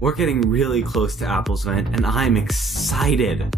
We're getting really close to Apple's event, and I'm excited.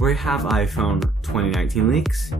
We have iPhone 2019 leaks,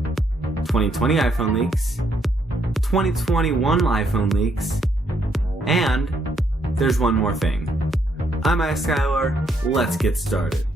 2020 iPhone leaks, 2021 iPhone leaks, and there's one more thing. I'm Skylar, let's get started.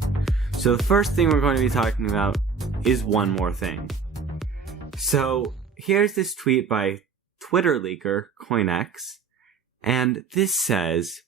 So the first thing we're going to be talking about is one more thing. So here's this tweet by Twitter leaker CoinX, and this says,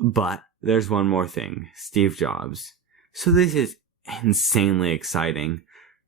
but there's one more thing, Steve Jobs. So this is insanely exciting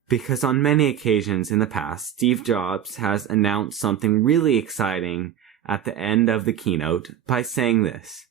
because on many occasions in the past, Steve Jobs has announced something really exciting at the end of the keynote by saying this,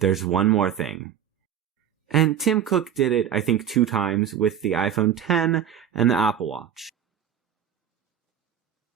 there's one more thing. And Tim Cook did it, I think, 2 times with the iPhone X and the Apple Watch.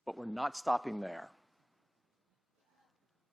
But we're not stopping there.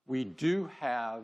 We do have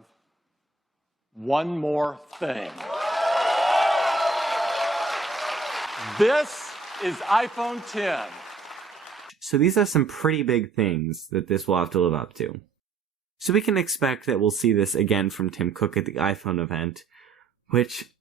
one more thing. This is iPhone X. So these are some pretty big things that this will have to live up to. So we can expect that we'll see this again from Tim Cook at the iPhone event, which,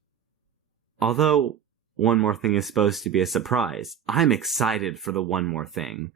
although one more thing is supposed to be a surprise, I'm excited for the one more thing.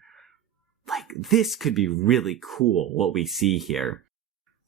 Like, this could be really cool, what we see here.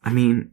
I mean,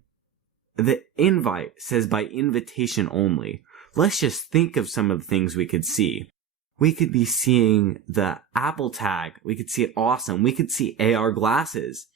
the invite says by invitation only. Let's just think of some of the things we could see. We could be seeing the Apple tag. We could see it awesome. We could see AR glasses.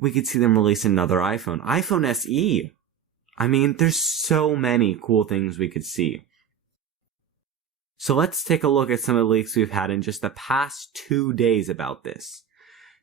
We could see them release another iPhone. iPhone SE. I mean, there's so many cool things we could see. So let's take a look at some of the leaks we've had in just the past 2 days about this.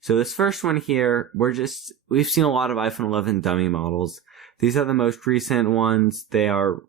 So this first one here, we've seen a lot of iPhone 11 dummy models. These are the most recent ones. They are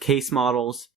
case models,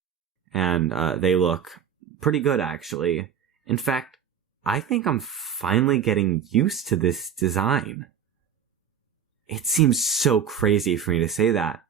and they look pretty good, actually. In fact, I think I'm finally getting used to this design. It seems so crazy for me to say that.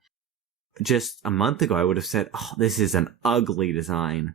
Just a month ago, I would have said, oh, this is an ugly design.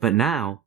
But now,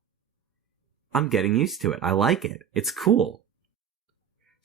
I'm getting used to it. I like it. It's cool.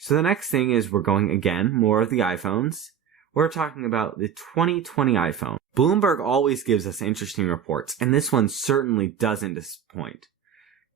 So the next thing is we're going again, more of the iPhones. We're talking about the 2020 iPhone. Bloomberg always gives us interesting reports, and this one certainly doesn't disappoint.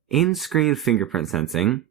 In-screen fingerprint sensing,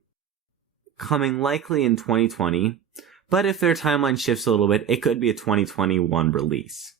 coming likely in 2020, but if their timeline shifts a little bit, it could be a 2021 release.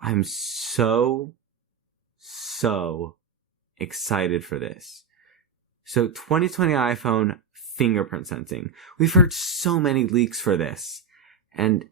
I'm so excited for this. So 2020 iPhone fingerprint sensing. We've heard so many leaks for this, and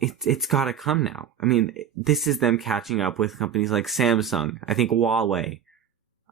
it's gotta come now. I mean, this is them catching up with companies like Samsung, I think Huawei.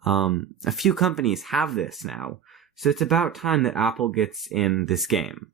A few companies have this now, so it's about time that Apple gets in this game.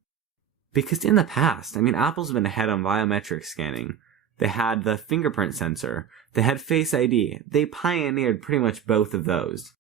Because in the past, I mean, Apple's been ahead on biometric scanning. They had the fingerprint sensor. They had Face ID. They pioneered pretty much both of those.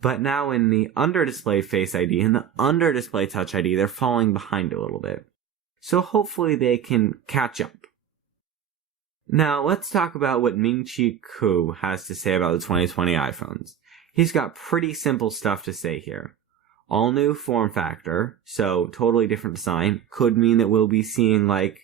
But now in the under-display Face ID and the under-display Touch ID, they're falling behind a little bit. So hopefully they can catch up. Now let's talk about what Ming-Chi Kuo has to say about the 2020 iPhones. He's got pretty simple stuff to say here. All new form factor, so totally different design, could mean that we'll be seeing like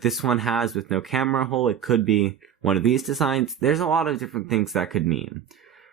this one has with no camera hole. It could be one of these designs. There's a lot of different things that could mean.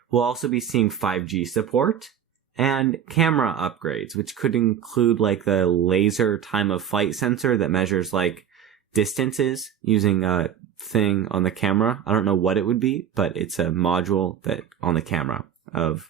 We'll also be seeing 5G support and camera upgrades, which could include like the laser time of flight sensor that measures like distances using a thing on the camera. I don't know what it would be, but it's a module that on the camera of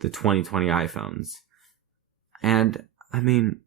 the 2020 iPhones. And I mean,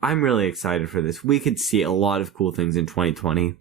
I'm really excited for this. We could see a lot of cool things in 2020.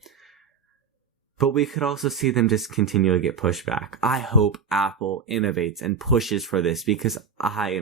But we could also see them just continue to get pushed back. I hope Apple innovates and pushes for this because I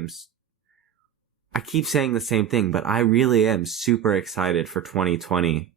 keep saying the same thing, but I really am super excited for 2020.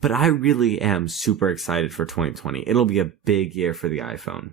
But I really am super excited for 2020. It'll be a big year for the iPhone.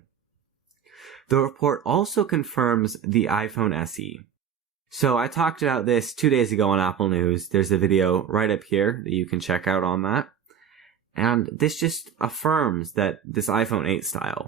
The report also confirms the iPhone SE. So I talked about this 2 days ago on Apple News. There's a video right up here that you can check out on that. And this just affirms that this iPhone 8 style.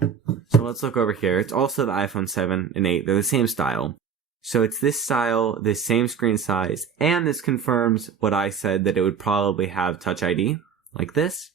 So let's look over here. It's also the iPhone 7 and 8. They're the same style. So it's this style, this same screen size, and this confirms what I said, that it would probably have Touch ID, like this,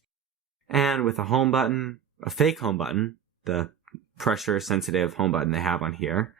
and with a home button, a fake home button, the pressure-sensitive home button they have on here,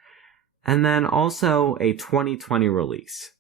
and then also a 2020 release.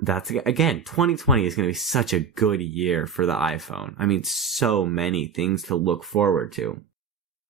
That's, again, 2020 is going to be such a good year for the iPhone. I mean, so many things to look forward to.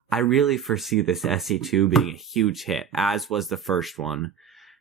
I really foresee this SE2 being a huge hit, as was the first one,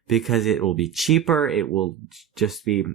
because it will be cheaper. It will just be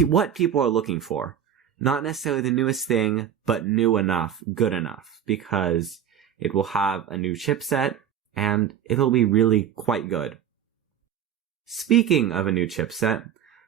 what people are looking for. Not necessarily the newest thing, but new enough, good enough, because it will have a new chipset, and it'll be really quite good. Speaking of a new chipset,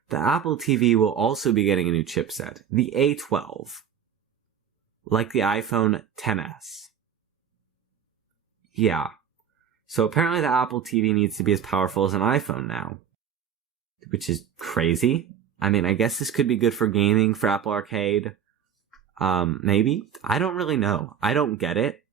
the Apple TV will also be getting a new chipset, the A12, like the iPhone XS. Yeah. So apparently the Apple TV needs to be as powerful as an iPhone now, which is crazy. I mean, I guess this could be good for gaming, for Apple Arcade. Maybe. I don't really know. I don't get it.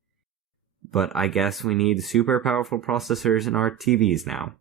But I guess we need super powerful processors in our TVs now.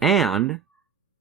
And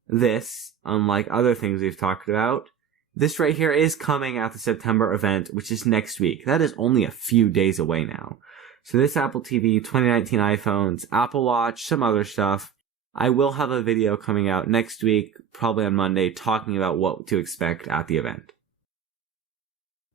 this, unlike other things we've talked about, this right here is coming at the September event, which is next week. That is only a few days away now. So this Apple TV, 2019 iPhones, Apple Watch, some other stuff. I will have a video coming out next week, probably on Monday, talking about what to expect at the event.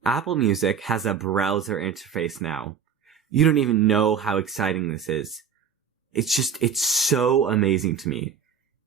Apple Music has a browser interface now. You don't even know how exciting this is. It's so amazing to me.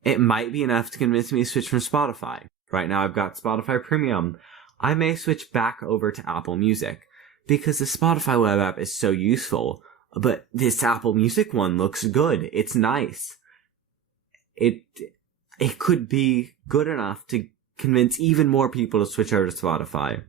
It might be enough to convince me to switch from Spotify. Right now I've got Spotify Premium. I may switch back over to Apple Music, because the Spotify web app is so useful, but this Apple Music one looks good. It's nice. It could be good enough to convince even more people to switch over to Spotify.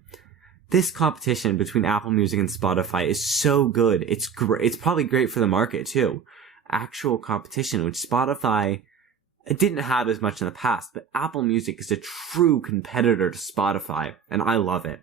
This competition between Apple Music and Spotify is so good. It's great. It's probably great for the market too. Actual competition, which Spotify didn't have as much in the past, but Apple Music is a true competitor to Spotify, and I love it.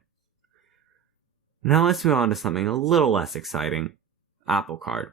Now let's move on to something a little less exciting. Apple Card.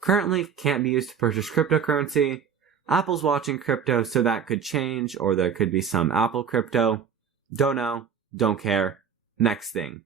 Currently can't be used to purchase cryptocurrency. Apple's watching crypto, so that could change, or there could be some Apple crypto. Don't know. Don't care. Next thing.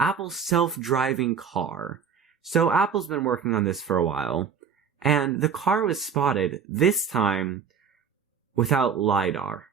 Apple's self-driving car. So Apple's been working on this for a while, and the car was spotted, this time, without LiDAR.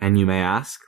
And you may ask,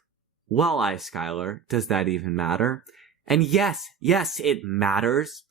well, Skylar, does that even matter? And yes, it matters.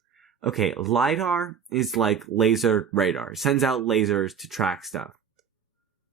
Okay, LiDAR is like laser radar. It sends out lasers to track stuff.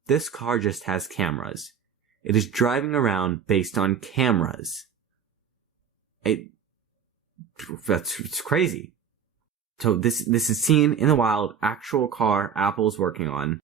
This car just has cameras. It is driving around based on cameras. It's crazy. So this is seen in the wild, actual car Apple's working on.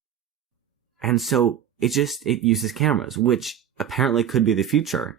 And so it uses cameras, which apparently could be the future.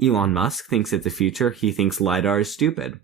Elon Musk thinks it's the future. He thinks LiDAR is stupid.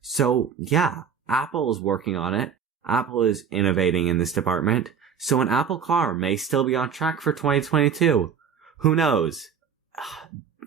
So, yeah, Apple is working on it. Apple is innovating in this department. So an Apple car may still be on track for 2022. Who knows?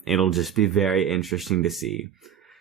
It'll just be very interesting to see.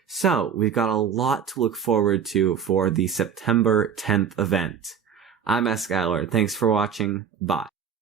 So, we've got a lot to look forward to for the September 10th event. I'm Skylar. Thanks for watching. Bye.